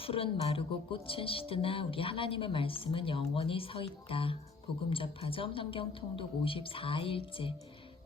풀은 마르고 꽃은 시드나 우리 하나님의 말씀은 영원히 서 있다. 복음 접하점 성경 통독 54일째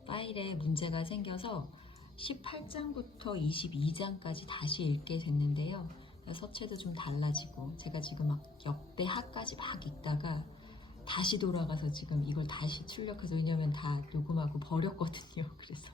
파일에 문제가 생겨서 18장부터 22장까지 다시 읽게 됐는데요. 서체도 좀 달라지고 제가 지금 막 역대하까지 막 읽다가 다시 돌아가서 지금 이걸 다시 출력해서, 왜냐면 다 녹음하고 버렸거든요. 그래서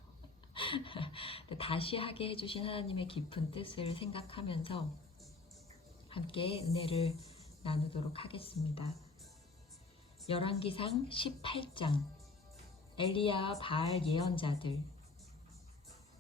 다시 하게 해주신 하나님의 깊은 뜻을 생각하면서 함께 은혜를 나누도록 하겠습니다. 열왕기상 18장 엘리야와 바알 예언자들.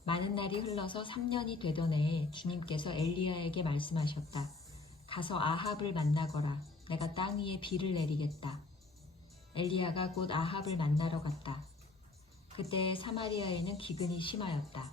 많은 날이 흘러서 3년이 되던 해에 주님께서 엘리야에게 말씀하셨다. 가서 아합을 만나거라. 내가 땅 위에 비를 내리겠다. 엘리야가 곧 아합을 만나러 갔다. 그때 사마리아에는 기근이 심하였다.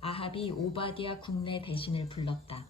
아합이 오바댜 국내 대신을 불렀다.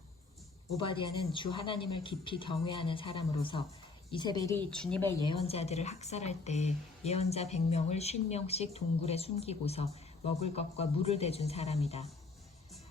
오바댜는 주 하나님을 깊이 경외하는 사람으로서 이세벨이 주님의 예언자들을 학살할 때 예언자 100명을 50명씩 동굴에 숨기고서 먹을 것과 물을 대준 사람이다.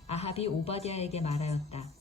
아합이 오바댜에게 말하였다.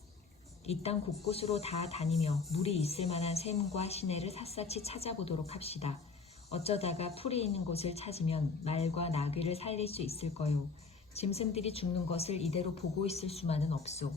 이 땅 곳곳으로 다 다니며 물이 있을 만한 샘과 시내를 샅샅이 찾아보도록 합시다. 어쩌다가 풀이 있는 곳을 찾으면 말과 나귀를 살릴 수 있을 거요. 짐승들이 죽는 것을 이대로 보고 있을 수만은 없소.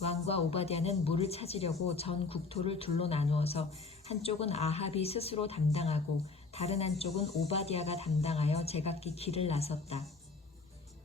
왕과 오바댜는 물을 찾으려고 전 국토를 둘로 나누어서 한쪽은 아합이 스스로 담당하고 다른 한쪽은 오바댜가 담당하여 제각기 길을 나섰다.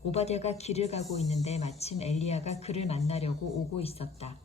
오바댜가 길을 가고 있는데 마침 엘리야가 그를 만나려고 오고 있었다.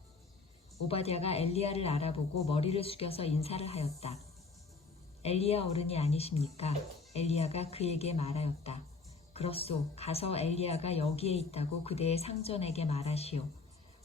오바댜가 엘리야를 알아보고 머리를 숙여서 인사를 하였다. 엘리야 어른이 아니십니까? 엘리야가 그에게 말하였다. 그렇소. 가서 엘리야가 여기에 있다고 그대의 상전에게 말하시오.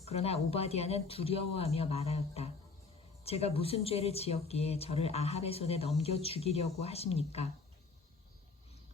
그러나 오바댜는 두려워하며 말하였다. 제가 무슨 죄를 지었기에 저를 아합의 손에 넘겨 죽이려고 하십니까?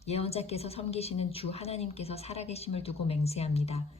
예언자께서 섬기시는 주 하나님께서 살아계심을 두고 맹세합니다.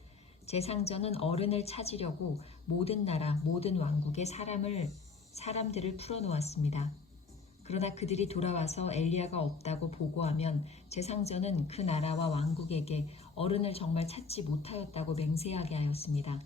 제 상전은 어른을 찾으려고 모든 나라, 모든 왕국의 사람들을 풀어놓았습니다. 그러나 그들이 돌아와서 엘리야가 없다고 보고하면 제 상전은 그 나라와 왕국에게 어른을 정말 찾지 못하였다고 맹세하게 하였습니다.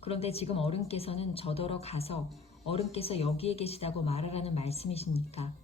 그런데 지금 어른께서는 저더러 가서 어른께서 여기에 계시다고 말하라는 말씀이십니까?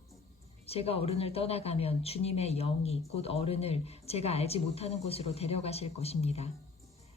제가 어른을 떠나가면 주님의 영이 곧 어른을 제가 알지 못하는 곳으로 데려가실 것입니다.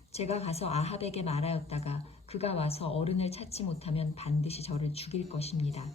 제가 가서 아합에게 말하였다가 그가 와서 어른을 찾지 못하면 반드시 저를 죽일 것입니다.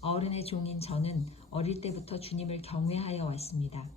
어른의 종인 저는 어릴 때부터 주님을 경외하여 왔습니다.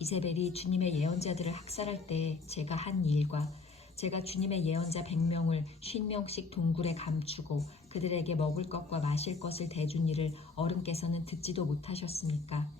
이세벨이 주님의 예언자들을 학살할 때 제가 한 일과 제가 주님의 예언자 100명을 50명씩 동굴에 감추고 그들에게 먹을 것과 마실 것을 대준 일을 어른께서는 듣지도 못하셨습니까?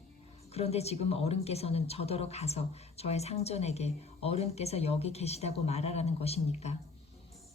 그런데 지금 어른께서는 저더러 가서 저의 상전에게 어른께서 여기 계시다고 말하라는 것입니까?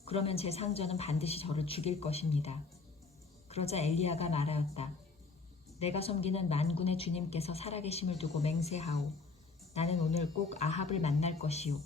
그러면 제 상전은 반드시 저를 죽일 것입니다. 그러자 엘리야가 말하였다. 내가 섬기는 만군의 주님께서 살아계심을 두고 맹세하오. 나는 오늘 꼭 아합을 만날 것이오.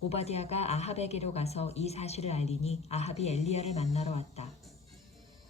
오바댜가 아합에게로 가서 이 사실을 알리니 아합이 엘리야를 만나러 왔다.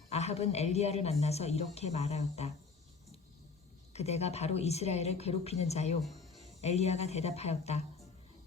아합은 엘리야를 만나서 이렇게 말하였다. 그대가 바로 이스라엘을 괴롭히는 자요. 엘리야가 대답하였다.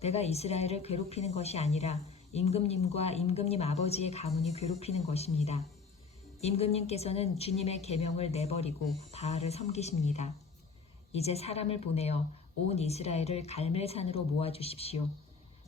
내가 이스라엘을 괴롭히는 것이 아니라 임금님과 임금님 아버지의 가문이 괴롭히는 것입니다. 임금님께서는 주님의 계명을 내버리고 바알을 섬기십니다. 이제 사람을 보내어 온 이스라엘을 갈멜산으로 모아주십시오.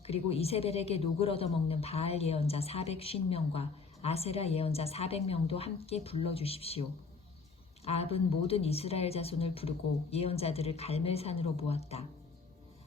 그리고 이세벨에게 녹을 얻어먹는 바알 예언자 450명과 아세라 예언자 400명도 함께 불러주십시오. 아합은 모든 이스라엘 자손을 부르고 예언자들을 갈멜산으로 모았다.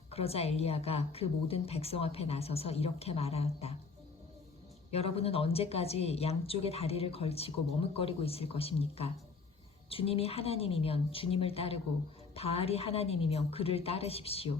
그러자 엘리야가 그 모든 백성 앞에 나서서 이렇게 말하였다. 여러분은 언제까지 양쪽의 다리를 걸치고 머뭇거리고 있을 것입니까? 주님이 하나님이면 주님을 따르고 바알이 하나님이면 그를 따르십시오.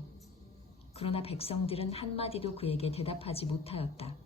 그러나 백성들은 한마디도 그에게 대답하지 못하였다.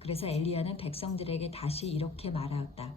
그래서 엘리야는 백성들에게 다시 이렇게 말하였다.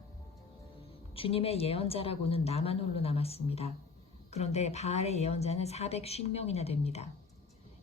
주님의 예언자라고는 나만 홀로 남았습니다. 그런데 바알의 예언자는 450명이나 됩니다.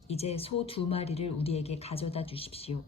이제 소 2마리를 우리에게 가져다 주십시오.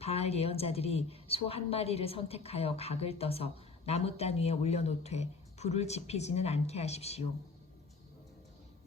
바알 예언자들이 소 1마리를 선택하여 각을 떠서 나무단 위에 올려놓되 불을 지피지는 않게 하십시오.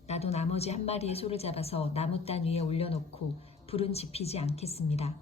나도 나머지 1마리의 소를 잡아서 나무단 위에 올려놓고 불은 지피지 않겠습니다.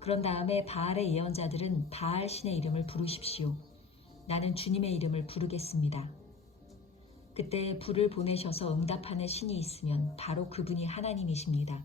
그런 다음에 바알의 예언자들은 바알 신의 이름을 부르십시오. 나는 주님의 이름을 부르겠습니다. 그때 불을 보내셔서 응답하는 신이 있으면 바로 그분이 하나님이십니다.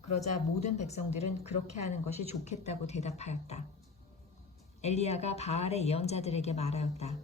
그러자 모든 백성들은 그렇게 하는 것이 좋겠다고 대답하였다. 엘리야가 바알의 예언자들에게 말하였다.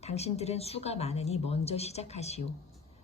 당신들은 수가 많으니 먼저 시작하시오.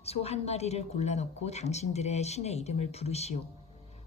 소 한 마리를 골라놓고 당신들의 신의 이름을 부르시오.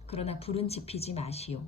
그러나 불은 지피지 마시오.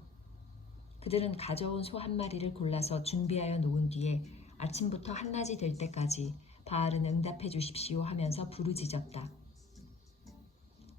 그들은 가져온 소 한 마리를 골라서 준비하여 놓은 뒤에 아침부터 한낮이 될 때까지 바알은 응답해 주십시오 하면서 부르짖었다.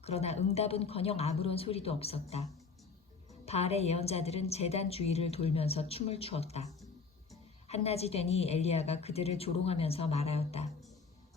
그러나 응답은커녕 아무런 소리도 없었다. 바알의 예언자들은 제단 주위를 돌면서 춤을 추었다. 한낮이 되니 엘리야가 그들을 조롱하면서 말하였다.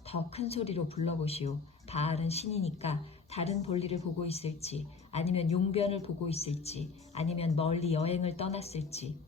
더 큰 소리로 불러보시오. 바알은 신이니까 다른 볼일을 보고 있을지, 아니면 용변을 보고 있을지, 아니면 멀리 여행을 떠났을지,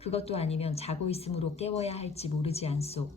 그것도 아니면 자고 있으므로 깨워야 할지 모르지 않소.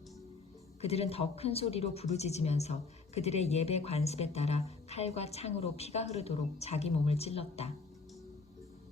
그들은 더 큰 소리로 부르짖으면서 그들의 예배 관습에 따라 칼과 창으로 피가 흐르도록 자기 몸을 찔렀다.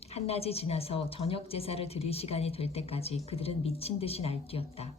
한낮이 지나서 저녁 제사를 드릴 시간이 될 때까지 그들은 미친 듯이 날뛰었다.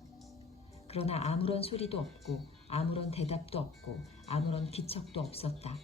그러나 아무런 소리도 없고 아무런 대답도 없고 아무런 기척도 없었다.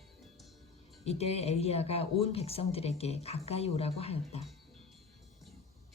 이때 엘리야가 온 백성들에게 가까이 오라고 하였다.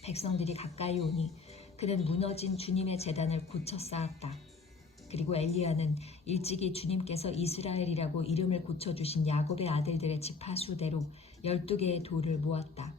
백성들이 가까이 오니 그는 무너진 주님의 제단을 고쳐 쌓았다. 그리고 엘리야는 일찍이 주님께서 이스라엘이라고 이름을 고쳐주신 야곱의 아들들의 지파수대로 12개의 돌을 모았다.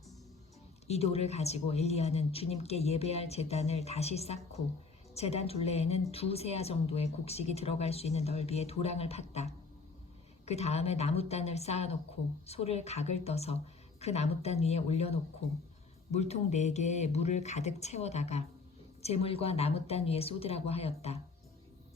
이 돌을 가지고 엘리야는 주님께 예배할 제단을 다시 쌓고 제단 둘레에는 2세아 정도의 곡식이 들어갈 수 있는 넓이의 도랑을 팠다. 그 다음에 나무단을 쌓아놓고 소를 각을 떠서 그 나무단 위에 올려놓고 물통 4개에 물을 가득 채워다가 제물과 나무단 위에 쏟으라고 하였다.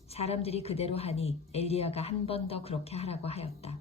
사람들이 그대로 하니 엘리야가 한 번 더 그렇게 하라고 하였다.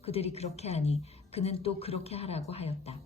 그들이 그렇게 하니 그는 또 그렇게 하라고 하였다.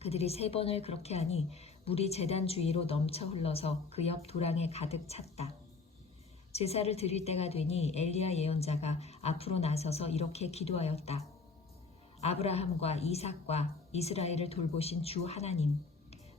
그들이 3번을 그렇게 하니 물이 제단 주위로 넘쳐 흘러서 그 옆 도랑에 가득 찼다. 제사를 드릴 때가 되니 엘리야 예언자가 앞으로 나서서 이렇게 기도하였다. 아브라함과 이삭과 이스라엘을 돌보신 주 하나님,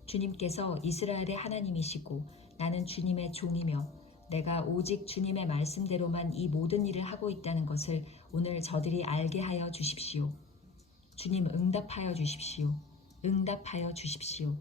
주님께서 이스라엘의 하나님이시고 나는 주님의 종이며 내가 오직 주님의 말씀대로만 이 모든 일을 하고 있다는 것을 오늘 저들이 알게 하여 주십시오. 주님 응답하여 주십시오. 응답하여 주십시오.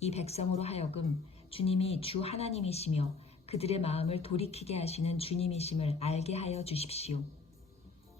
이 백성으로 하여금 주님이 주 하나님이시며 그들의 마음을 돌이키게 하시는 주님이심을 알게 하여 주십시오.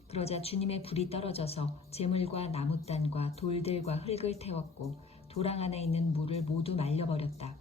그러자 주님의 불이 떨어져서 제물과 나무단과 돌들과 흙을 태웠고 도랑 안에 있는 물을 모두 말려버렸다.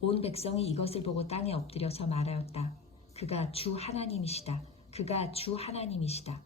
온 백성이 이것을 보고 땅에 엎드려서 말하였다. 그가 주 하나님이시다. 그가 주 하나님이시다.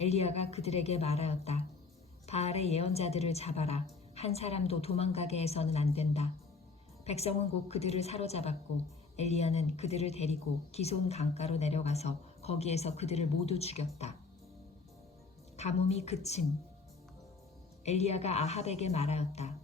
엘리야가 그들에게 말하였다. 바알의 예언자들을 잡아라. 한 사람도 도망가게 해서는 안 된다. 백성은 곧 그들을 사로잡았고 엘리야는 그들을 데리고 기손 강가로 내려가서 거기에서 그들을 모두 죽였다. 가뭄이 그침. 엘리야가 아합에게 말하였다.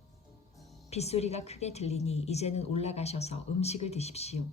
빗소리가 크게 들리니 이제는 올라가셔서 음식을 드십시오.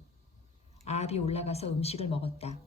아합이 올라가서 음식을 먹었다.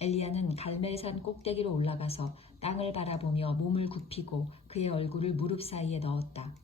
엘리야는 갈멜산 꼭대기로 올라가서 땅을 바라보며 몸을 굽히고 그의 얼굴을 무릎 사이에 넣었다.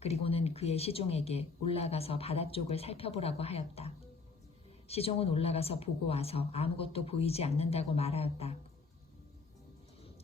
그리고는 그의 시종에게 올라가서 바다 쪽을 살펴보라고 하였다. 시종은 올라가서 보고 와서 아무것도 보이지 않는다고 말하였다.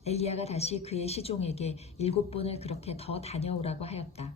엘리야가 다시 그의 시종에게 7번을 그렇게 더 다녀오라고 하였다.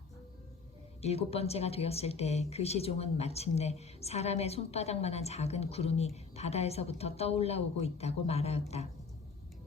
7번째가 되었을 때 그 시종은 마침내 사람의 손바닥만한 작은 구름이 바다에서부터 떠올라오고 있다고 말하였다.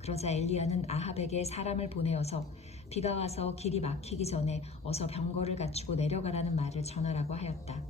그러자 엘리야는 아합에게 사람을 보내어서 비가 와서 길이 막히기 전에 어서 병거를 갖추고 내려가라는 말을 전하라고 하였다.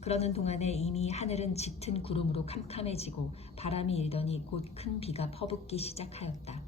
그러는 동안에 이미 하늘은 짙은 구름으로 캄캄해지고 바람이 일더니 곧 큰 비가 퍼붓기 시작하였다.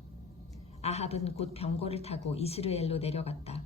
아합은 곧 병거를 타고 이스라엘로 내려갔다.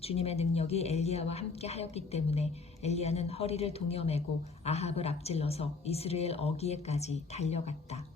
주님의 능력이 엘리야와 함께 하였기 때문에 엘리야는 허리를 동여매고 아합을 앞질러서 이스라엘 어귀에까지 달려갔다.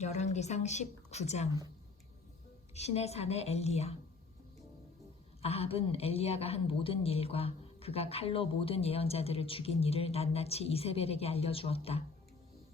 열왕기상 19장. 시내산의 엘리야. 아합은 엘리야가 한 모든 일과 그가 칼로 모든 예언자들을 죽인 일을 낱낱이 이세벨에게 알려주었다.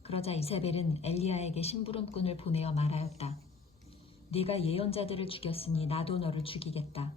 그러자 이세벨은 엘리야에게 심부름꾼을 보내어 말하였다. 네가 예언자들을 죽였으니 나도 너를 죽이겠다.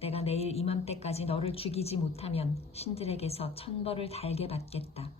내가 내일 이맘때까지 너를 죽이지 못하면 신들에게서 천벌을 달게 받겠다.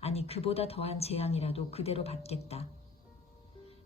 아니 그보다 더한 재앙이라도 그대로 받겠다.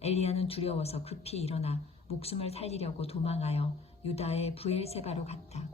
엘리야는 두려워서 급히 일어나 목숨을 살리려고 도망하여 유다의 브엘세바로 갔다.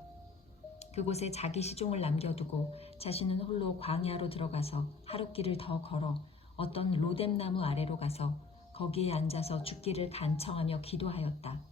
그곳에 자기 시종을 남겨두고 자신은 홀로 광야로 들어가서 하룻길을 더 걸어 어떤 로뎀나무 아래로 가서 거기에 앉아서 죽기를 간청하며 기도하였다.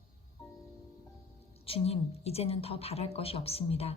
주님, 이제는 더 바랄 것이 없습니다.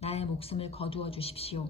나의 목숨을 거두어 주십시오.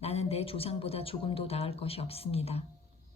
나는 내 조상보다 조금도 나을 것이 없습니다.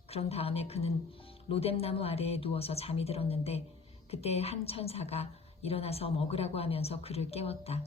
그런 다음에 그는 로뎀나무 아래에 누워서 잠이 들었는데 그때 한 천사가 일어나서 먹으라고 하면서 그를 깨웠다.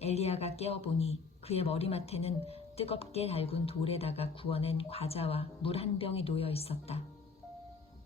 엘리야가 깨어보니 그의 머리맡에는 뜨겁게 달군 돌에다가 구워낸 과자와 물 한 병이 놓여 있었다.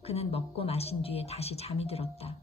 그는 먹고 마신 뒤에 다시 잠이 들었다.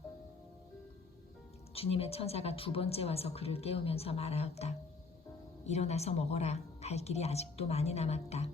주님의 천사가 두 번째 와서 그를 깨우면서 말하였다. 일어나서 먹어라. 갈 길이 아직도 많이 남았다.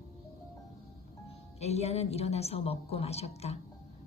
엘리야는 일어나서 먹고 마셨다.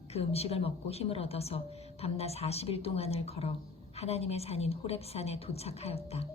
그 음식을 먹고 힘을 얻어서 밤낮 40일 동안을 걸어 하나님의 산인 호렙산에 도착하였다.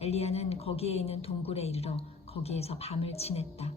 엘리야는 거기에 있는 동굴에 이르러 거기에서 밤을 지냈다.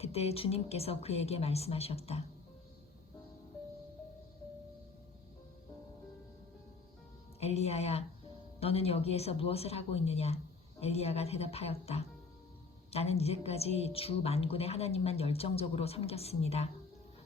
그때 주님께서 그에게 말씀하셨다. 엘리야야, 너는 여기에서 무엇을 하고 있느냐? 엘리야가 대답하였다. 나는 이제까지 주 만군의 하나님만 열정적으로 섬겼습니다.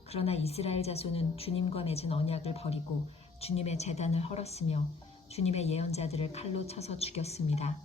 그러나 이스라엘 자손은 주님과 맺은 언약을 버리고 주님의 제단을 헐었으며 주님의 예언자들을 칼로 쳐서 죽였습니다.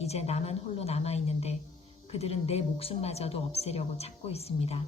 이제 나만 홀로 남아있는데 그들은 내 목숨마저도 없애려고 찾고 있습니다.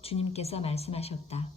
주님께서 말씀하셨다.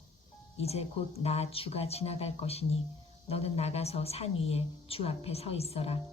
이제 곧 나 주가 지나갈 것이니 너는 나가서 산 위에 주 앞에 서 있어라.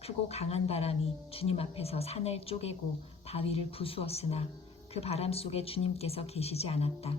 크고 강한 바람이 주님 앞에서 산을 쪼개고 바위를 부수었으나 그 바람 속에 주님께서 계시지 않았다.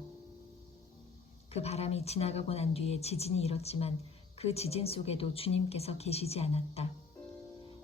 그 바람이 지나가고 난 뒤에 지진이 일었지만 그 지진 속에도 주님께서 계시지 않았다.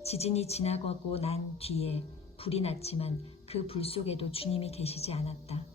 지진이 지나가고 난 뒤에 불이 났지만 그 불 속에도 주님이 계시지 않았다.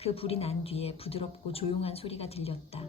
그 불이 난 뒤에 부드럽고 조용한 소리가 들렸다.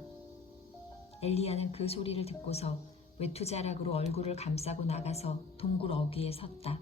엘리야는 그 소리를 듣고서 외투자락으로 얼굴을 감싸고 나가서 동굴 어귀에 섰다.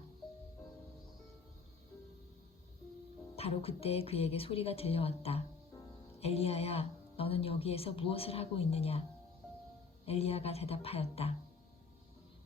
바로 그때 그에게 소리가 들려왔다. 엘리야야, 너는 여기에서 무엇을 하고 있느냐? 엘리야가 대답하였다.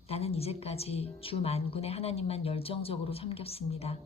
나는 이제까지 주 만군의 하나님만 열정적으로 섬겼습니다.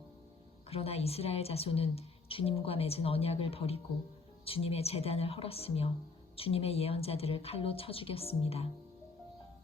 그러나 이스라엘 자손은 주님과 맺은 언약을 버리고 주님의 제단을 헐었으며 주님의 예언자들을 칼로 쳐 죽였습니다.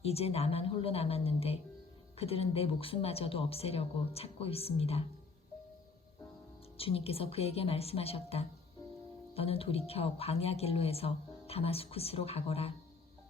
이제 나만 홀로 남았는데 그들은 내 목숨마저도 없애려고 찾고 있습니다. 주님께서 그에게 말씀하셨다. 너는 돌이켜 광야 길로에서 다마스쿠스로 가거라.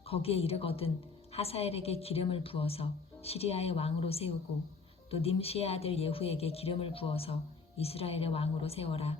거기에 이르거든 하사엘에게 기름을 부어서 시리아의 왕으로 세우고 또 님시의 아들 예후에게 기름을 부어서 이스라엘의 왕으로 세워라.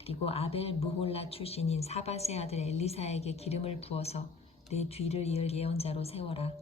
그리고 아벨 무홀라 출신인 사밧의 아들 엘리사에게 기름을 부어서 내 뒤를 이을 예언자로 세워라.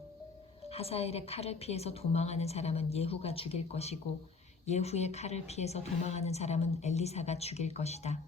하사엘의 칼을 피해서 도망하는 사람은 예후가 죽일 것이고 예후의 칼을 피해서 도망하는 사람은 엘리사가 죽일 것이다.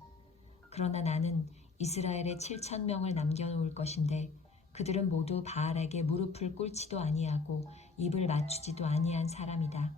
그러나 나는 이스라엘에 7,000명을 남겨놓을 것인데 그들은 모두 바알에게 무릎을 꿇지도 아니하고 입을 맞추지도 아니한 사람이다.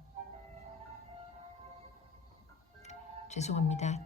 죄송합니다.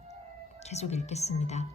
계속 읽겠습니다.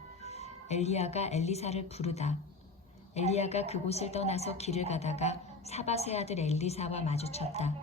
엘리야가 엘리사를 부르다. 엘리야가 그곳을 떠나서 길을 가다가 사밧의 아들 엘리사와 마주쳤다.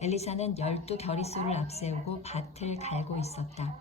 엘리사는 12겨리소를 앞세우고 밭을 갈고 있었다.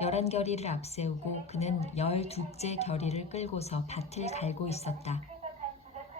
11겨리를 앞세우고 그는 12째 겨리를 끌고서 밭을 갈고 있었다.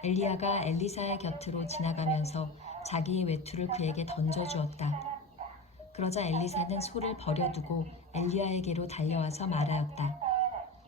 엘리야가 엘리사의 곁으로 지나가면서 자기의 외투를 그에게 던져주었다. 그러자 엘리사는 소를 버려두고 엘리야에게로 달려와서 말하였다.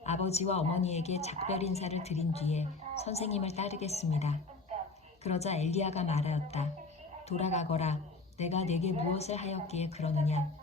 아버지와 어머니에게 작별 인사를 드린 뒤에 선생님을 따르겠습니다. 그러자 엘리야가 말하였다. 돌아가거라. 내가 내게 무엇을 하였기에 그러느냐.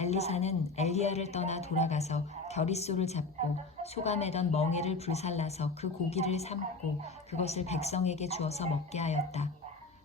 엘리사는 엘리야를 떠나 돌아가서 겨리소를 잡고 소가 매던 멍에를 불살라서 그 고기를 삶고 그것을 백성에게 주어서 먹게 하였다.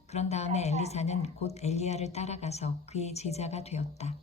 그런 다음에 엘리사는 곧 엘리야를 따라가서 그의 제자가 되었다.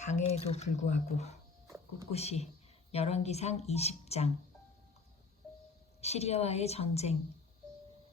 방해에도 불구하고 꿋꿋이. 열왕기상 20장. 시리아와의 전쟁.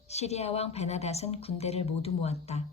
시리아 왕 베나닷은 군대를 모두 모았다.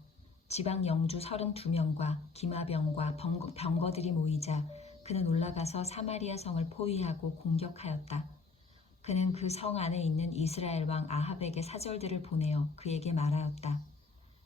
지방 영주 32명과 기마병과 병거들이 모이자 그는 올라가서 사마리아 성을 포위하고 공격하였다. 그는 그 성 안에 있는 이스라엘 왕 아합에게 사절들을 보내어 그에게 말하였다.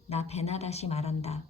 나 베나닷이 말한다.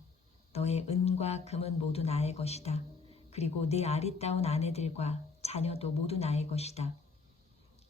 너의 은과 금은 모두 나의 것이다. 그리고 네 아리따운 아내들과 자녀도 모두 나의 것이다.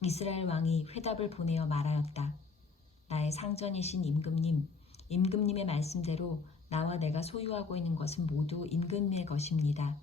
이스라엘 왕이 회답을 보내어 말하였다. 나의 상전이신 임금님의 말씀대로 나와 내가 소유하고 있는 것은 모두 임금님의 것입니다.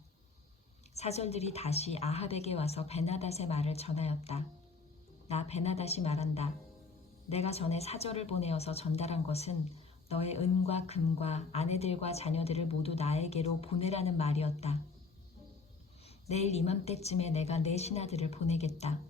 사절들이 다시 아합에게 와서 베나닷의 말을 전하였다. 나 베나닷이 말한다. 내가 전에 사절을 보내어서 전달한 것은 너의 은과 금과 아내들과 자녀들을 모두 나에게로 보내라는 말이었다. 내일 이맘때쯤에 내가 내 신하들을 보내겠다.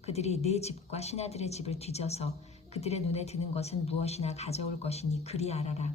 그들이 네 집과 신하들의 집을 뒤져서 그들의 눈에 드는 것은 무엇이나 가져올 것이니 그리 알아라.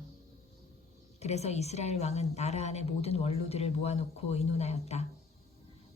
그래서 이스라엘 왕은 나라 안의 모든 원로들을 모아놓고 의논하였다.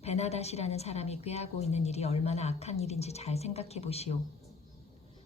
베나닷이라는 사람이 꾀하고 있는 일이 얼마나 악한 일인지 잘 생각해 보시오.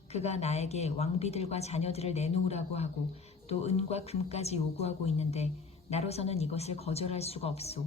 그가 나에게 왕비들과 자녀들을 내놓으라고 하고 또 은과 금까지 요구하고 있는데 나로서는 이것을 거절할 수가 없소.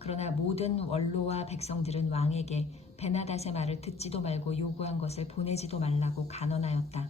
그러나 모든 원로와 백성들은 왕에게 베나닷의 말을 듣지도 말고 요구한 것을 보내지도 말라고 간언하였다.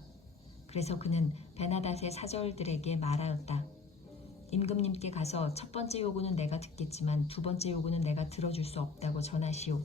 그래서 그는 베나닷의 사절들에게 말하였다. 임금님께 가서 첫 번째 요구는 내가 듣겠지만 두 번째 요구는 내가 들어줄 수 없다고 전하시오.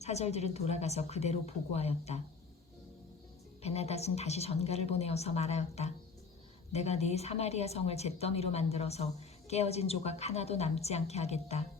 사절들은 돌아가서 그대로 보고하였다. 베나닷은 다시 전가를 보내어서 말하였다. 내가 네 사마리아 성을 잿더미로 만들어서 깨어진 조각 하나도 남지 않게 하겠다.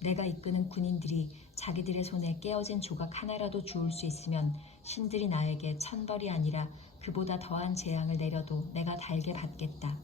내가 이끄는 군인들이 자기들의 손에 깨어진 조각 하나라도 주울 수 있으면 신들이 나에게 천벌이 아니라 그보다 더한 재앙을 내려도 내가 달게 받겠다.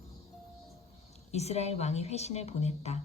이스라엘 왕이 회신을 보냈다.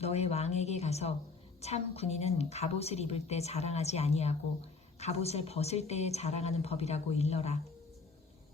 너의 왕에게 가서 참 군인은 갑옷을 입을 때 자랑하지 아니하고 갑옷을 벗을 때에 자랑하는 법이라고 일러라.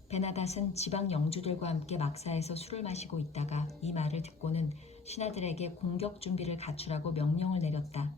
베나닷은 지방 영주들과 함께 막사에서 술을 마시고 있다가 이 말을 듣고는 신하들에게 공격 준비를 갖추라고 명령을 내렸다.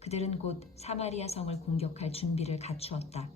그들은 곧 사마리아 성을 공격할 준비를 갖추었다.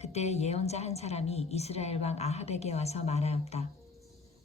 그때 예언자 한 사람이 이스라엘 왕 아합에게 와서 말하였다.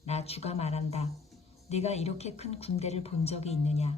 나 주가 말한다. 네가 이렇게 큰 군대를 본 적이 있느냐?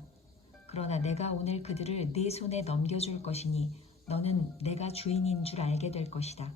그러나 내가 오늘 그들을 네 손에 넘겨줄 것이니 너는 내가 주인인 줄 알게 될 것이다.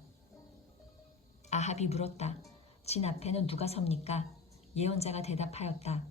아합이 물었다. 진 앞에는 누가 섭니까? 예언자가 대답하였다.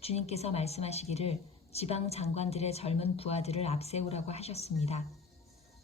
주님께서 말씀하시기를 지방 장관들의 젊은 부하들을 앞세우라고 하셨습니다.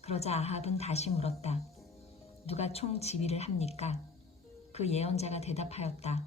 그러자 아합은 다시 물었다. 누가 총 지휘를 합니까? 그 예언자가 대답하였다.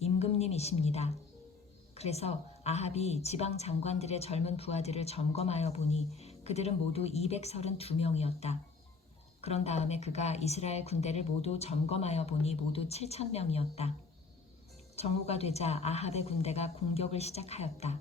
임금님이십니다. 그래서 아합이 지방 장관들의 젊은 부하들을 점검하여 보니 그들은 모두 232명이었다. 그런 다음에 그가 이스라엘 군대를 모두 점검하여 보니 모두 7,000명이었다. 정오가 되자 아합의 군대가 공격을 시작하였다.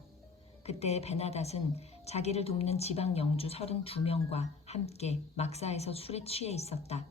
그때 베나닷은 자기를 돕는 지방 영주 32명과 함께 막사에서 술에 취해 있었다.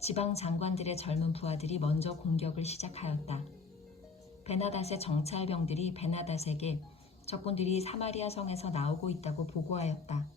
지방 장관들의 젊은 부하들이 먼저 공격을 시작하였다. 베나닷의 정찰병들이 베나닷에게 적군들이 사마리아 성에서 나오고 있다고 보고하였다.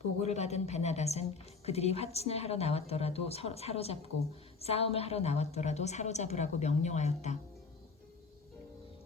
보고를 받은 베나닷은 그들이 화친을 하러 나왔더라도 사로잡고 싸움을 하러 나왔더라도 사로잡으라고 명령하였다.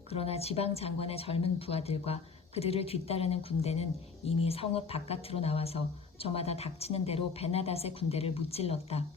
그러나 지방 장관의 젊은 부하들과 그들을 뒤따르는 군대는 이미 성읍 바깥으로 나와서 저마다 닥치는 대로 베나닷의 군대를 무찔렀다.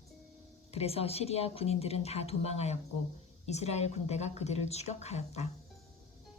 그래서 시리아 군인들은 다 도망하였고 이스라엘 군대가 그들을 추격하였다.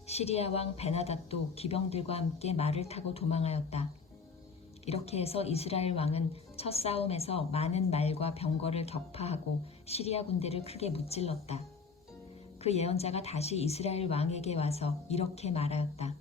시리아 왕 베나닷도 기병들과 함께 말을 타고 도망하였다. 이렇게 해서 이스라엘 왕은 첫 싸움에서 많은 말과 병거를 격파하고 시리아 군대를 크게 무찔렀다. 그 예언자가 다시 이스라엘 왕에게 와서 이렇게 말하였다.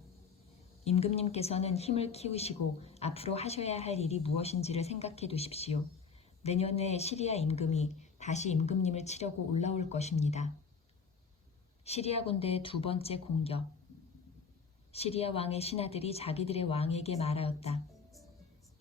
임금님께서는 힘을 키우시고 앞으로 하셔야 할 일이 무엇인지를 생각해 두십시오. 내년에 시리아 임금이 다시 임금님을 치려고 올라올 것입니다. 시리아 군대의 두 번째 공격. 시리아 왕의 신하들이 자기들의 왕에게 말하였다.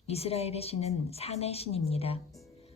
이스라엘의 신은 산의 신입니다.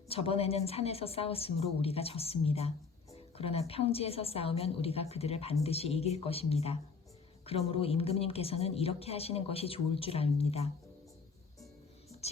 저번에는 산에서 싸웠으므로 우리가 졌습니다. 그러나 평지에서 싸우면 우리가 그들을 반드시 이길 것입니다. 그러므로 임금님께서는 이렇게 하시는 것이 좋을 줄 압니다.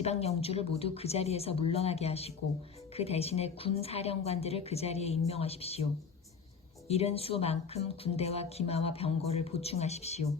지방 영주를 모두 그 자리에서 물러나게 하시고 그 대신에 군 사령관들을 그 자리에 임명하십시오. 이른 수만큼 군대와 기마와 병거를 보충하십시오.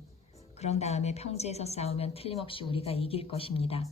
그런 다음에 평지에서 싸우면 틀림없이 우리가 이길 것입니다.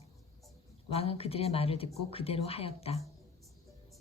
왕은 그들의 말을 듣고 그대로 하였다.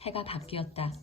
해가 바뀌었다.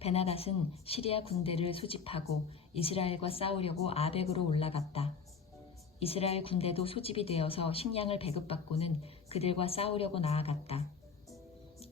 베나닷은 시리아 군대를 소집하고 이스라엘과 싸우려고 아벡으로 올라갔다. 이스라엘 군대도 소집이 되어서 식량을 배급받고는 그들과 싸우려고 나아갔다.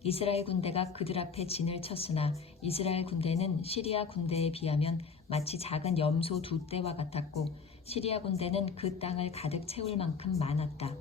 이스라엘 군대가 그들 앞에 진을 쳤으나 이스라엘 군대는 시리아 군대에 비하면 마치 작은 염소 2떼와 같았고 시리아 군대는 그 땅을 가득 채울 만큼 많았다.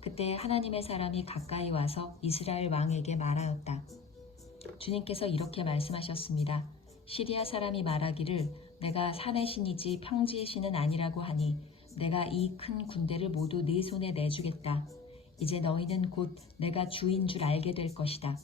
그때 하나님의 사람이 가까이 와서 이스라엘 왕에게 말하였다. 주님께서 이렇게 말씀하셨습니다. 시리아 사람이 말하기를 내가 산의 신이지 평지의 신은 아니라고 하니 내가 이 큰 군대를 모두 네 손에 내주겠다. 이제 너희는 곧 내가 주인 줄 알게 될 것이다.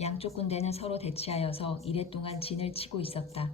양쪽 군대는 서로 대치하여서 이레 동안 진을 치고 있었다.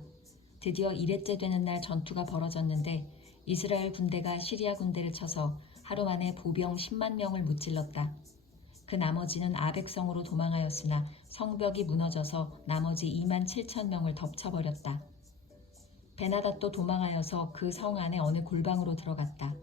드디어 이레째 되는 날 전투가 벌어졌는데 이스라엘 군대가 시리아 군대를 쳐서 하루 만에 보병 10만 명을 무찔렀다. 그 나머지는 아벡성으로 도망하였으나 성벽이 무너져서 나머지 2만 7천 명을 덮쳐버렸다. 베나닷도 도망하여서 그 성 안에 어느 골방으로 들어갔다.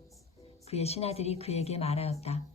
그의 신하들이 그에게 말하였다.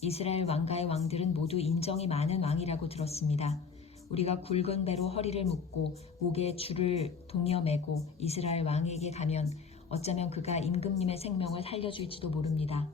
이스라엘 왕가의 왕들은 모두 인정이 많은 왕이라고 들었습니다. 우리가 굵은 배로 허리를 묶고 목에 줄을 동여 매고 이스라엘 왕에게 가면 어쩌면 그가 임금님의 생명을 살려줄지도 모릅니다.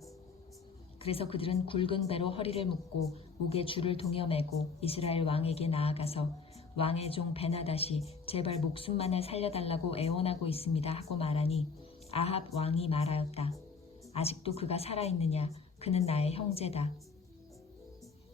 그래서 그들은 굵은 배로 허리를 묶고 목에 줄을 동여 매고 이스라엘 왕에게 나아가서 왕의 종 베나닷이 제발 목숨만을 살려달라고 애원하고 있습니다 하고 말하니 아합 왕이 말하였다. 아직도 그가 살아있느냐? 그는 나의 형제다.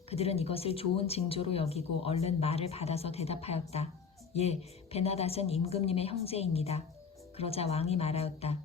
그들은 이것을 좋은 징조로 여기고 얼른 말을 받아서 대답하였다. 예, 베나닷은 임금님의 형제입니다. 그러자 왕이 말하였다.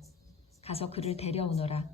가서 그를 데려오너라.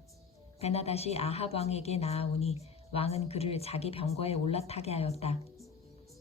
베나닷이 아합 왕에게 나아오니 왕은 그를 자기 병거에 올라타게 하였다.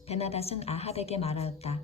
베나닷은 아합에게 말하였다.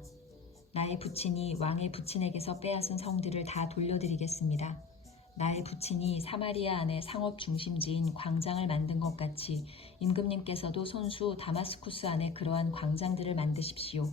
나의 부친이 왕의 부친에게서 빼앗은 성들을 다 돌려드리겠습니다. 나의 부친이 사마리아 안에 상업 중심지인 광장을 만든 것 같이 임금님께서도 손수 다마스쿠스 안에 그러한 광장들을 만드십시오.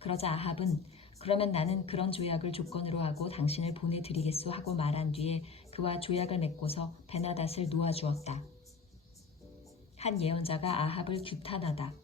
그러자 아합은 그러면 나는 그런 조약을 조건으로 하고 당신을 보내드리겠소 하고 말한 뒤에 그와 조약을 맺고서 베나닷을 놓아주었다. 한 예언자가 아합을 규탄하다.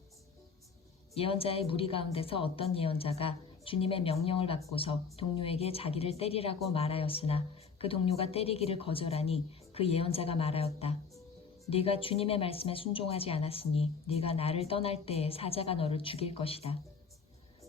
예언자의 무리 가운데서 어떤 예언자가 주님의 명령을 받고서 동료에게 자기를 때리라고 말하였으나 그 동료가 때리기를 거절하니 그 예언자가 말하였다. 네가 주님의 말씀에 순종하지 않았으니 네가 나를 떠날 때에 사자가 너를 죽일 것이다.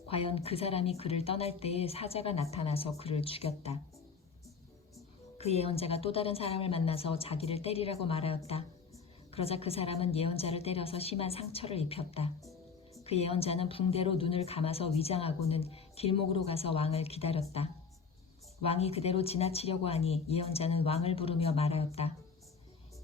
과연 그 사람이 그를 떠날 때에 사자가 나타나서 그를 죽였다. 그 예언자가 또 다른 사람을 만나서 자기를 때리라고 말하였다. 그러자 그 사람은 예언자를 때려서 심한 상처를 입혔다. 그 예언자는 붕대로 눈을 감아서 위장하고는 길목으로 가서 왕을 기다렸다. 왕이 그대로 지나치려고 하니 예언자는 왕을 부르며 말하였다.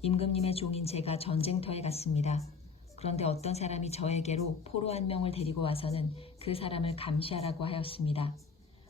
임금님의 종인 제가 전쟁터에 갔습니다. 그런데 어떤 사람이 저에게로 포로 한 명을 데리고 와서는 그 사람을 감시하라고 하였습니다.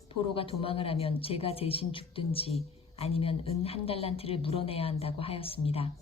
포로가 도망을 하면 제가 대신 죽든지 아니면 은 1달란트를 물어내야 한다고 하였습니다.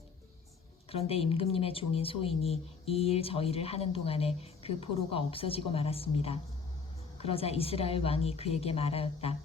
그런데 임금님의 종인 소인이 이 일 저 일을 하는 동안에 그 포로가 없어지고 말았습니다. 그러자 이스라엘 왕이 그에게 말하였다.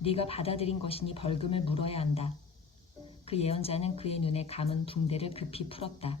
네가 받아들인 것이니 벌금을 물어야 한다. 그 예언자는 그의 눈에 감은 붕대를 급히 풀었다.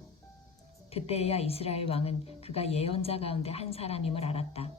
그때에야 이스라엘 왕은 그가 예언자 가운데 한 사람임을 알았다.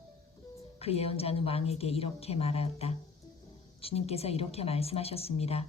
그 예언자는 왕에게 이렇게 말하였다. 주님께서 이렇게 말씀하셨습니다.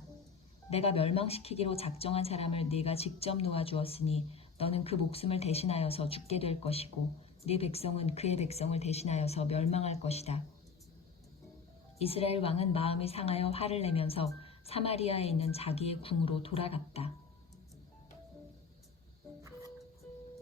내가 멸망시키기로 작정한 사람을 네가 직접 놓아주었으니 너는 그 목숨을 대신하여서 죽게 될 것이고 네 백성은 그의 백성을 대신하여서 멸망할 것이다. 이스라엘 왕은 마음이 상하여 화를 내면서 사마리아에 있는 자기의 궁으로 돌아갔다.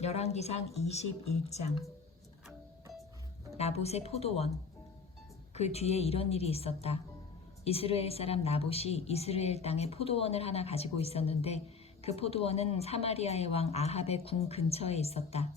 열왕기상 21장. 나봇의 포도원. 그 뒤에 이런 일이 있었다. 이스라엘 사람 나봇이 이스라엘 땅에 포도원을 하나 가지고 있었는데 그 포도원은 사마리아의 왕 아합의 궁 근처에 있었다.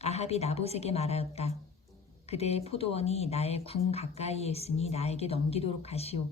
아합이 나봇에게 말하였다. 그대의 포도원이 나의 궁 가까이에 있으니 나에게 넘기도록 하시오.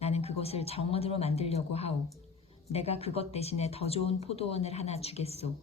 나는 그것을 정원으로 만들려고 하오. 내가 그것 대신에 더 좋은 포도원을 하나 주겠소.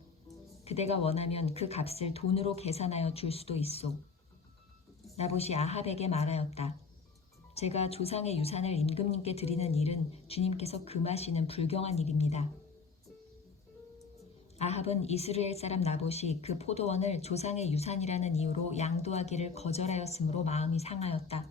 그대가 원하면 그 값을 돈으로 계산하여 줄 수도 있소. 나봇이 아합에게 말하였다. 제가 조상의 유산을 임금님께 드리는 일은 주님께서 금하시는 불경한 일입니다. 아합은 이스라엘 사람 나봇이 그 포도원을 조상의 유산이라는 이유로 양도하기를 거절하였으므로 마음이 상하였다.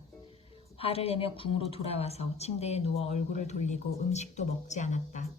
화를 내며 궁으로 돌아와서 침대에 누워 얼굴을 돌리고 음식도 먹지 않았다.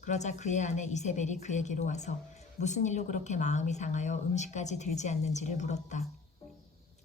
그러자 그의 아내 이세벨이 그에게로 와서 무슨 일로 그렇게 마음이 상하여 음식까지 들지 않는지를 물었다.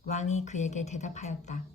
왕이 그에게 대답하였다.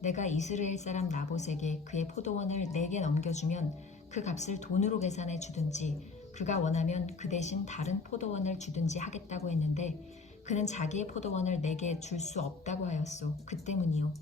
내가 이스라엘 사람 나봇에게 그의 포도원을 내게 넘겨주면 그 값을 돈으로 계산해 주든지 그가 원하면 그 대신 다른 포도원을 주든지 하겠다고 했는데 그는 자기의 포도원을 내게 줄 수 없다고 하였소. 그 때문이요.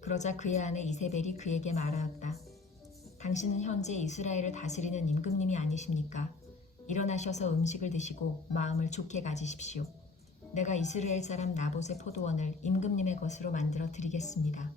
그러자 그의 아내 이세벨이 그에게 말하였다. 당신은 현재 이스라엘을 다스리는 임금님이 아니십니까? 일어나셔서 음식을 드시고 마음을 좋게 가지십시오. 내가 이스라엘 사람 나봇의 포도원을 임금님의 것으로 만들어 드리겠습니다.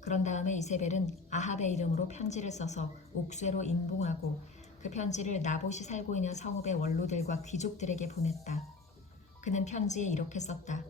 그런 다음에 이세벨은 아합의 이름으로 편지를 써서 옥쇄로 인봉하고 그 편지를 나봇이 살고 있는 성읍의 원로들과 귀족들에게 보냈다. 그는 편지에 이렇게 썼다.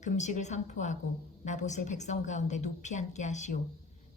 금식을 선포하고 나봇을 백성 가운데 높이 앉게 하시오.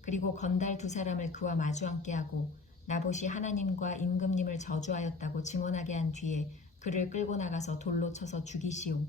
그리고 건달 2사람을 그와 마주 앉게 하고 나봇이 하나님과 임금님을 저주하였다고 증언하게 한 뒤에 그를 끌고 나가서 돌로 쳐서 죽이시오.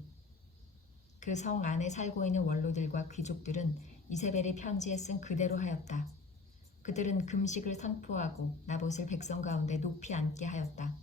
그 성 안에 살고 있는 원로들과 귀족들은 이세벨이 편지에 쓴 그대로 하였다. 그들은 금식을 선포하고 나봇을 백성 가운데 높이 앉게 하였다.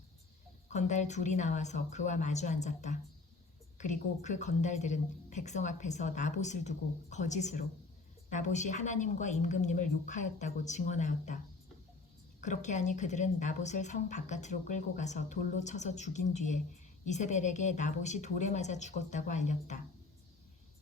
건달 2이 나와서 그와 마주 앉았다. 그리고 그 건달들은 백성 앞에서 나봇을 두고 거짓으로 나봇이 하나님과 임금님을 욕하였다고 증언하였다. 그렇게 하니 그들은 나봇을 성 바깥으로 끌고 가서 돌로 쳐서 죽인 뒤에 이세벨에게 나봇이 돌에 맞아 죽었다고 알렸다.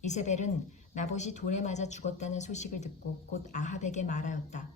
이세벨은 나봇이 돌에 맞아 죽었다는 소식을 듣고 곧 아합에게 말하였다.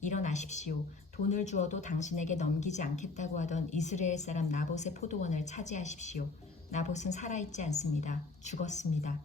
일어나십시오. 돈을 주어도 당신에게 넘기지 않겠다고 하던 이스라엘 사람 나봇의 포도원을 차지하십시오. 나봇은 살아있지 않습니다. 죽었습니다.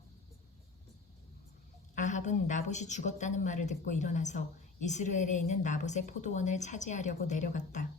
아합은 나봇이 죽었다는 말을 듣고 일어나서 이스라엘에 있는 나봇의 포도원을 차지하려고 내려갔다.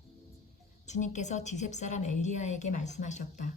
주님께서 디셉 사람 엘리야에게 말씀하셨다.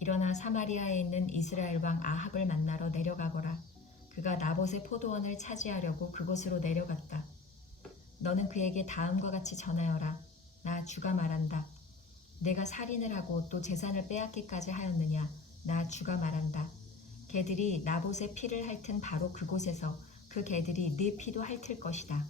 일어나 사마리아에 있는 이스라엘 왕 아합을 만나러 내려가거라. 그가 나봇의 포도원을 차지하려고 그곳으로 내려갔다. 너는 그에게 다음과 같이 전하여라. 나 주가 말한다. 내가 살인을 하고 또 재산을 빼앗기까지 하였느냐. 나 주가 말한다. 개들이 나봇의 피를 핥은 바로 그곳에서 그 개들이 네 피도 핥을 것이다.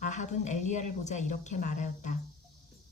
아합은 엘리야를 보자 이렇게 말하였다.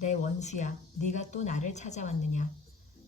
내 원수야, 네가 또 나를 찾아왔느냐.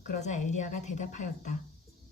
그러자 엘리야가 대답하였다.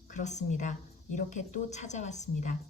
그렇습니다. 이렇게 또 찾아왔습니다.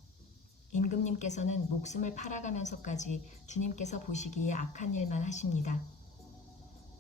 임금님께서는 목숨을 팔아가면서까지 주님께서 보시기에 악한 일만 하십니다.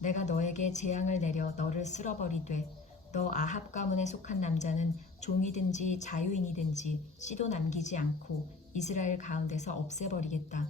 내가 너에게 재앙을 내려 너를 쓸어버리되 너 아합 가문에 속한 남자는 종이든지 자유인이든지 씨도 남기지 않고 이스라엘 가운데서 없애버리겠다.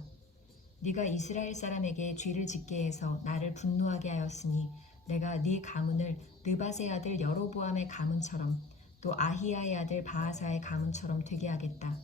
네가 이스라엘 사람에게 죄를 짓게 해서 나를 분노하게 하였으니 내가 네 가문을 느밧의 아들 여로보암의 가문처럼 또 아히야의 아들 바하사의 가문처럼 되게 하겠다.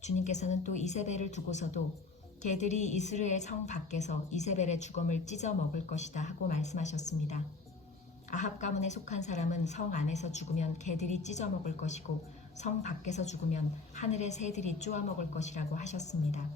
주님께서는 또 이세벨을 두고서도 개들이 이스라엘 성 밖에서 이세벨의 죽음을 찢어 먹을 것이다 하고 말씀하셨습니다. 아합 가문에 속한 사람은 성 안에서 죽으면 개들이 찢어 먹을 것이고 성 밖에서 죽으면 하늘의 새들이 쪼아 먹을 것이라고 하셨습니다.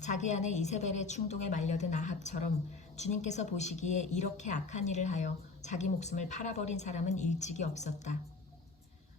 자기 아내 이세벨의 충동에 말려든 아합처럼 주님께서 보시기에 이렇게 악한 일을 하여 자기 목숨을 팔아버린 사람은 일찍이 없었다.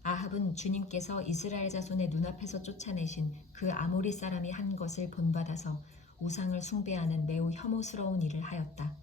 아합은 주님께서 이스라엘 자손의 눈앞에서 쫓아내신 그 아모리 사람이 한 것을 본받아서 우상을 숭배하는 매우 혐오스러운 일을 하였다.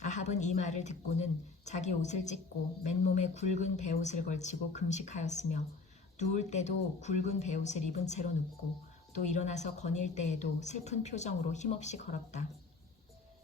아합은 이 말을 듣고는 자기 옷을 찢고 맨몸에 굵은 베옷을 걸치고 금식하였으며 누울 때도 굵은 베옷을 입은 채로 눕고 또 일어나서 거닐 때에도 슬픈 표정으로 힘없이 걸었다.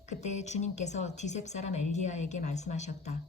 그때 주님께서 디셉 사람 엘리야에게 말씀하셨다.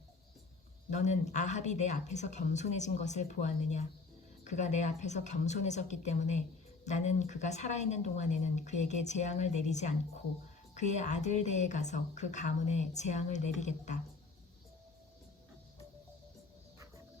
너는 아합이 내 앞에서 겸손해진 것을 보았느냐? 그가 내 앞에서 겸손해졌기 때문에 나는 그가 살아있는 동안에는 그에게 재앙을 내리지 않고 그의 아들대에 가서 그 가문에 재앙을 내리겠다.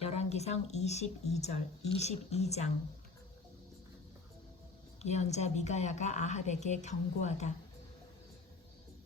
열왕기상 22장 예언자 미가야가 아합에게 경고하다.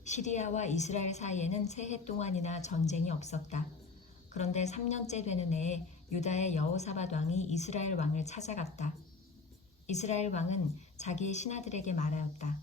시리아와 이스라엘 사이에는 새해 동안이나 전쟁이 없었다. 그런데 3년째 되는 해에 유다의 여호사밧 왕이 이스라엘 왕을 찾아갔다. 이스라엘 왕은 자기의 신하들에게 말하였다.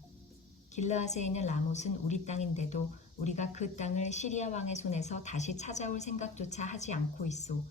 길르앗에 있는 라못은 우리 땅인데도 우리가 그 땅을 시리아 왕의 손에서 다시 찾아올 생각조차 하지 않고 있소.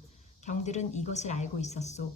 경들은 이것을 알고 있었소.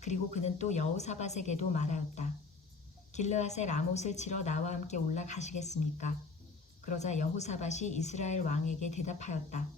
그리고 그는 또 여호사밧에게도 말하였다. 길르앗의 라못을 치러 나와 함께 올라가시겠습니까? 그러자 여호사밧이 이스라엘 왕에게 대답하였다.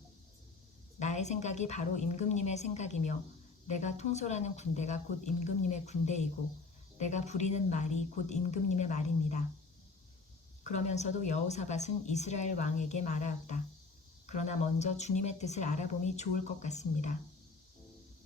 나의 생각이 바로 임금님의 생각이며 내가 통솔하는 군대가 곧 임금님의 군대이고 내가 부리는 말이 곧 임금님의 말입니다. 그러면서도 여호사밧은 이스라엘 왕에게 말하였다. 그러나 먼저 주님의 뜻을 알아봄이 좋을 것 같습니다.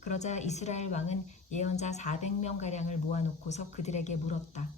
그러자 이스라엘 왕은 예언자 400명가량을 모아놓고서 그들에게 물었다.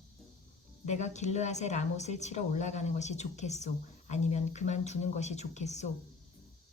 내가 길르앗의 라못을 치러 올라가는 것이 좋겠소? 아니면 그만두는 것이 좋겠소?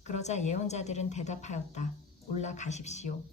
그러자 예언자들은 대답하였다. 올라가십시오.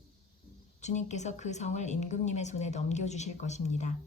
주님께서 그 성을 임금님의 손에 넘겨주실 것입니다.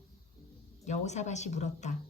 여호사밧이 물었다.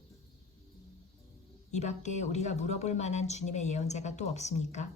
이 밖에 우리가 물어볼 만한 주님의 예언자가 또 없습니까?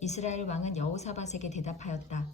이스라엘 왕은 여호사밧에게 대답하였다.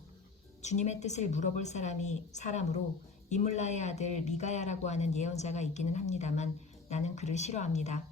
주님의 뜻을 물어볼 사람으로 이물라의 아들 미가야라고 하는 예언자가 있기는 합니다만 나는 그를 싫어합니다.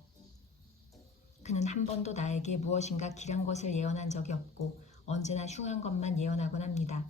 그는 한 번도 나에게 무엇인가 길한 것을 예언한 적이 없고 언제나 흉한 것만 예언하곤 합니다.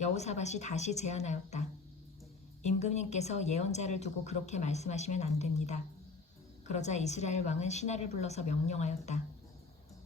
여호사밧이 다시 제안하였다. 임금님께서 예언자를 두고 그렇게 말씀하시면 안 됩니다. 그러자 이스라엘 왕은 신하를 불러서 명령하였다.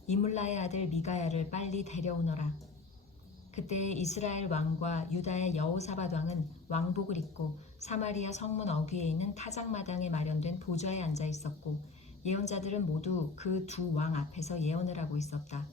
이물라의 아들 미가야를 빨리 데려오너라. 그때 이스라엘 왕과 유다의 여호사밧 왕은 왕복을 입고 사마리아 성문 어귀에 있는 타작마당에 마련된 보좌에 앉아 있었고 예언자들은 모두 그 두 왕 앞에서 예언을 하고 있었다.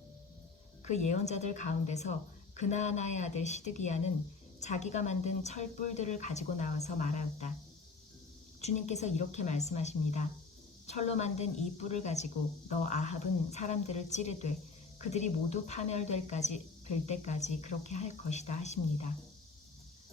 그 예언자들 가운데서 그나아나의 아들 시드기야는 자기가 만든 철뿔들을 가지고 나와서 말하였다. 주님께서 이렇게 말씀하십니다. 철로 만든 이 뿔을 가지고 너 아합은 사람들을 찌르되 그들이 모두 파멸될 때까지 그렇게 할 것이다 하십니다.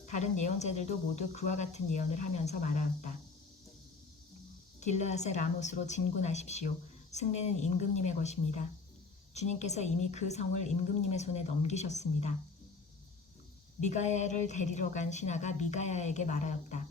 다른 예언자들도 모두 그와 같은 예언을 하면서 말하였다. 길르앗의 라못으로 진군하십시오. 승리는 임금님의 것입니다. 주님께서 이미 그 성을 임금님의 손에 넘기셨습니다. 미가야를 데리러 간 신하가 미가야에게 말하였다.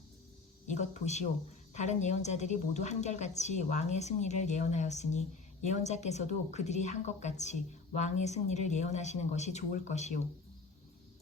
이것 보시오. 다른 예언자들이 모두 한결같이 왕의 승리를 예언하였으니 예언자께서도 그들이 한 것 같이 왕의 승리를 예언하시는 것이 좋을 것이오.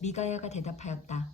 미가야가 대답하였다.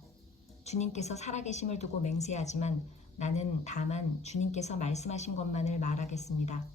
주님께서 살아계심을 두고 맹세하지만 나는 다만 주님께서 말씀하신 것만을 말하겠습니다.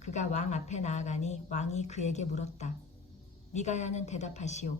그가 왕 앞에 나아가니 왕이 그에게 물었다. 미가야는 대답하시오.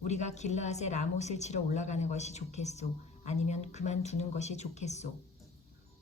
우리가 길르앗의 라못을 치러 올라가는 것이 좋겠소? 아니면 그만두는 것이 좋겠소?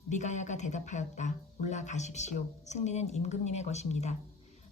미가야가 대답하였다. 올라가십시오. 승리는 임금님의 것입니다.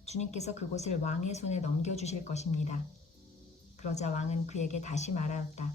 주님께서 그곳을 왕의 손에 넘겨주실 것입니다. 그러자 왕은 그에게 다시 말하였다.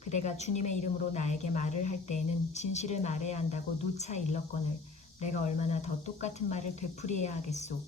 그대가 주님의 이름으로 나에게 말을 할 때에는 진실을 말해야 한다고 누차 일렀거늘 내가 얼마나 더 똑같은 말을 되풀이해야 하겠소.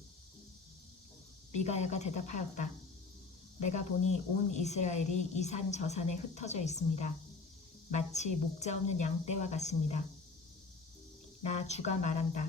미가야가 대답하였다. 내가 보니 온 이스라엘이 이 산 저 산에 흩어져 있습니다. 마치 목자 없는 양떼와 같습니다. 나 주가 말한다.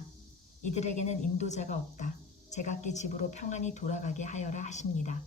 이들에게는 인도자가 없다. 제각기 집으로 평안히 돌아가게 하여라 하십니다.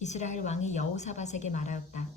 이스라엘 왕이 여호사밧에게 말하였다.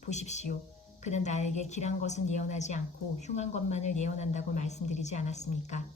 보십시오. 그는 나에게 길한 것은 예언하지 않고 흉한 것만을 예언한다고 말씀드리지 않았습니까?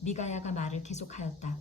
미가야가 말을 계속하였다.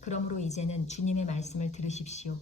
그러므로 이제는 주님의 말씀을 들으십시오.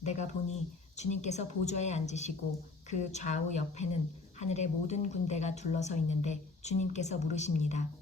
내가 보니 주님께서 보좌에 앉으시고 그 좌우 옆에는 하늘의 모든 군대가 둘러서 있는데 주님께서 물으십니다.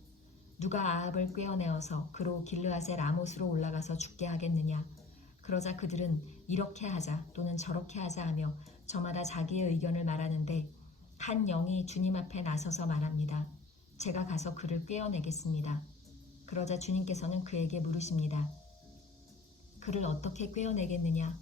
누가 아합을 꿰어내어서 그로 길르앗의 라못으로 올라가서 죽게 하겠느냐? 그러자 그들은 이렇게 하자 또는 저렇게 하자 하며 저마다 자기의 의견을 말하는데 한 영이 주님 앞에 나서서 말합니다. 제가 가서 그를 꿰어내겠습니다. 그러자 주님께서는 그에게 물으십니다. 그를 어떻게 꿰어내겠느냐?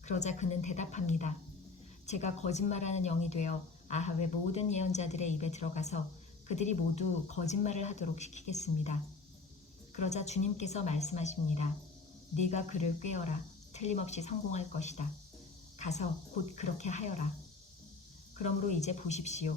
그러자 그는 대답합니다. 제가 거짓말하는 영이 되어 아합의 모든 예언자들의 입에 들어가서 그들이 모두 거짓말을 하도록 시키겠습니다. 그러자 주님께서 말씀하십니다. 네가 그를 꿰어라. 틀림없이 성공할 것이다. 가서 곧 그렇게 하여라. 그러므로 이제 보십시오.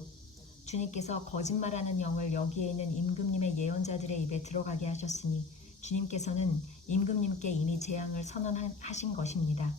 주님께서 거짓말하는 영을 여기에 있는 임금님의 예언자들의 입에 들어가게 하셨으니 주님께서는 임금님께 이미 재앙을 선언하신 것입니다.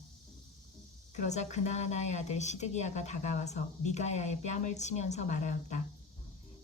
그러자 그나아나의 아들 시드기야가 다가와서 미가야의 뺨을 치면서 말하였다.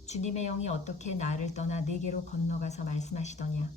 주님의 영이 어떻게 나를 떠나 네게로 건너가서 말씀하시더냐.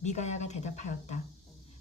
미가야가 대답하였다.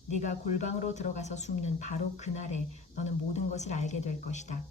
네가 골방으로 들어가서 숨는 바로 그날에 너는 모든 것을 알게 될 것이다.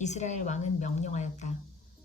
이스라엘 왕은 명령하였다.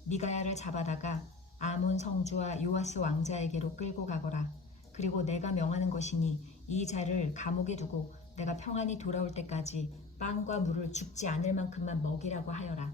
미가야를 잡아다가 아몬 성주와 요아스 왕자에게로 끌고 가거라. 그리고 내가 명하는 것이니 이 자를 감옥에 두고 내가 평안히 돌아올 때까지 빵과 물을 죽지 않을 만큼만 먹이라고 하여라.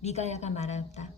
미가야가 말하였다.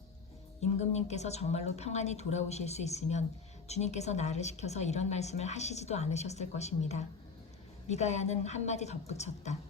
임금님께서 정말로 평안히 돌아오실 수 있으면 주님께서 나를 시켜서 이런 말씀을 하시지도 않으셨을 것입니다. 미가야는 한마디 덧붙였다.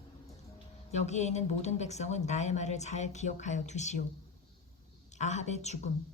여기에 있는 모든 백성은 나의 말을 잘 기억하여 두시오. 아합의 죽음.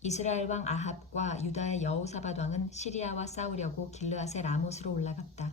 이스라엘 왕 아합과 유다의 여호사밧 왕은 시리아와 싸우려고 길르앗의 라못으로 올라갔다.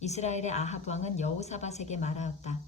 이스라엘의 아합 왕은 여호사밧에게 말하였다.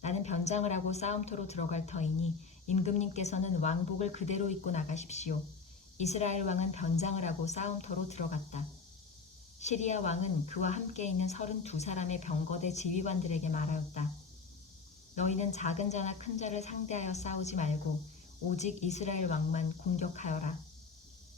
나는 변장을 하고 싸움터로 들어갈 터이니 임금님께서는 왕복을 그대로 입고 나가십시오. 이스라엘 왕은 변장을 하고 싸움터로 들어갔다. 시리아 왕은 그와 함께 있는 32사람의 병거대 지휘관들에게 말하였다. 너희는 작은 자나 큰 자를 상대하여 싸우지 말고 오직 이스라엘 왕만 공격하여라.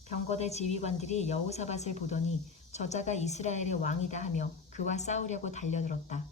병거대 지휘관들이 여호사밧을 보더니 저자가 이스라엘의 왕이다 하며 그와 싸우려고 달려들었다.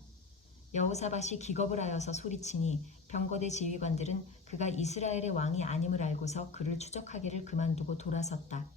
여호사밧이 기겁을 하여서 소리치니 병거대 지휘관들은 그가 이스라엘의 왕이 아님을 알고서 그를 추적하기를 그만두고 돌아섰다.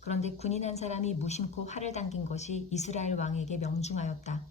그런데 군인 한 사람이 무심코 활을 당긴 것이 이스라엘 왕에게 명중하였다.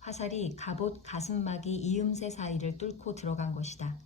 화살이 갑옷 가슴막이 이음새 사이를 뚫고 들어간 것이다.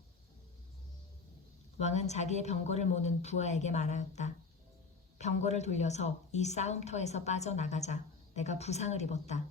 왕은 자기의 병거를 모는 부하에게 말하였다. 병거를 돌려서 이 싸움터에서 빠져나가자. 내가 부상을 입었다.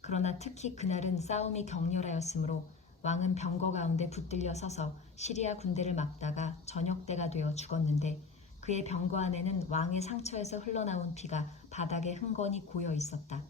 그러나 특히 그날은 싸움이 격렬하였으므로 왕은 병거 가운데 붙들려 서서 시리아 군대를 막다가 저녁때가 되어 죽었는데 그의 병거 안에는 왕의 상처에서 흘러나온 피가 바닥에 흥건히 고여 있었다.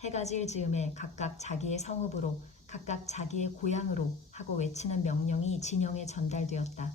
해가 질 즈음에 각각 자기의 성읍으로 각각 자기의 고향으로 하고 외치는 명령이 진영에 전달되었다.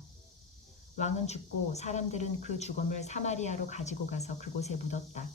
왕은 죽고 사람들은 그 죽음을 사마리아로 가지고 가서 그곳에 묻었다.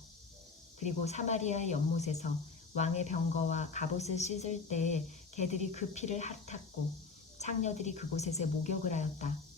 그리고 사마리아의 연못에서 왕의 병거와 갑옷을 씻을 때에 개들이 그 피를 핥았고 창녀들이 그곳에서 목욕을 하였다.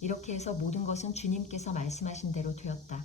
이렇게 해서 모든 것은 주님께서 말씀하신 대로 되었다.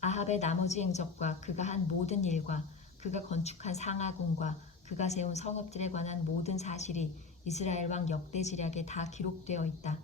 아합의 나머지 행적과 그가 한 모든 일과 그가 건축한 상하궁과 그가 세운 성읍들에 관한 모든 사실이 이스라엘 왕 역대지략에 다 기록되어 있다.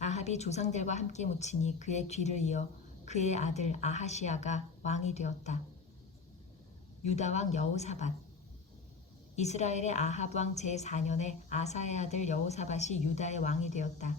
아합이 조상들과 함께 묻히니 그의 뒤를 이어 그의 아들 아하시야가 왕이 되었다. 유다 왕 여호사밧. 이스라엘의 아합 왕 제4년에 아사의 아들 여호사밧이 유다의 왕이 되었다.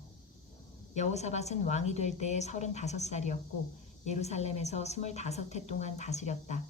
여호사밧은 왕이 될 때에 35살이었고 예루살렘에서 25해 동안 다스렸다.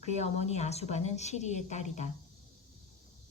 그의 어머니 아수바는 시리의 딸이다.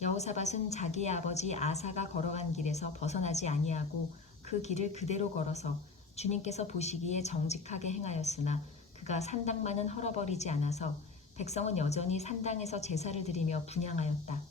여호사밧은 자기의 아버지 아사가 걸어간 길에서 벗어나지 아니하고 그 길을 그대로 걸어서 주님께서 보시기에 정직하게 행하였으나 그가 산당만은 헐어버리지 않아서 백성은 여전히 산당에서 제사를 드리며 분향하였다.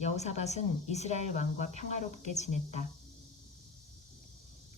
여호사밧은 이스라엘 왕과 평화롭게 지냈다.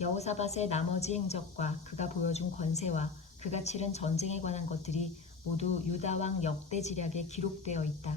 여호사밧의 나머지 행적과 그가 보여준 권세와 그가 치른 전쟁에 관한 것들이 모두 유다 왕 역대지략에 기록되어 있다.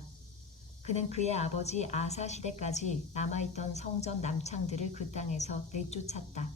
그는 그의 아버지 아사 시대까지 남아있던 성전 남창들을 그 땅에서 내쫓았다.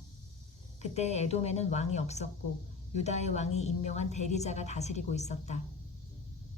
그때 에돔에는 왕이 없었고 유다의 왕이 임명한 대리자가 다스리고 있었다.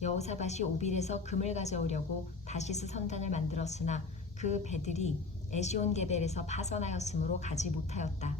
여호사밧이 오빌에서 금을 가져오려고 다시스 선단을 만들었으나 그 배들이 에시온게벨에서 파선하였으므로 가지 못하였다.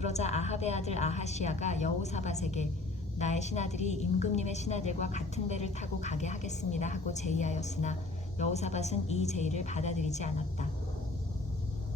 그러자 아합의 아들 아하시야가 여호사밧에게 나의 신하들이 임금님의 신하들과 같은 배를 타고 가게 하겠습니다 하고 제의하였으나 여호사밧은 이 제의를 받아들이지 않았다.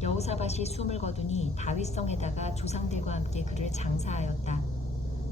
여호사밧이 숨을 거두니 다윗성에다가 조상들과 함께 그를 장사하였다.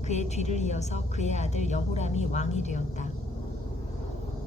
그의 뒤를 이어서 그의 아들 여호람이 왕이 되었다.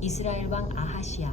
이스라엘 왕 아하시야.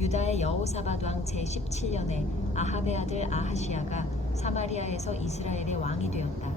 유다의 여호사밧 왕 제17년에 아합의 아들 아하시야가 사마리아에서 이스라엘의 왕이 되었다.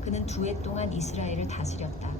그는 2해 동안 이스라엘을 다스렸다.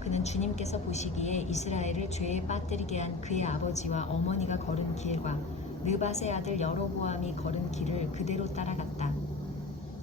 그는 주님께서 보시기에 이스라엘을 죄에 빠뜨리게 한 그의 아버지와 어머니가 걸은 길과 느밧의 아들 여로보암이 걸은 길을 그대로 따라갔다.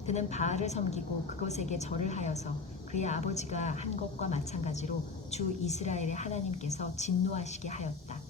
그는 바알을 섬기고 그것에게 절을 하여서 그의 아버지가 한 것과 마찬가지로 주 이스라엘의 하나님께서 진노하시게 하였다.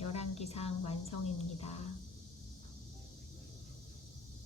열왕기상 완성입니다.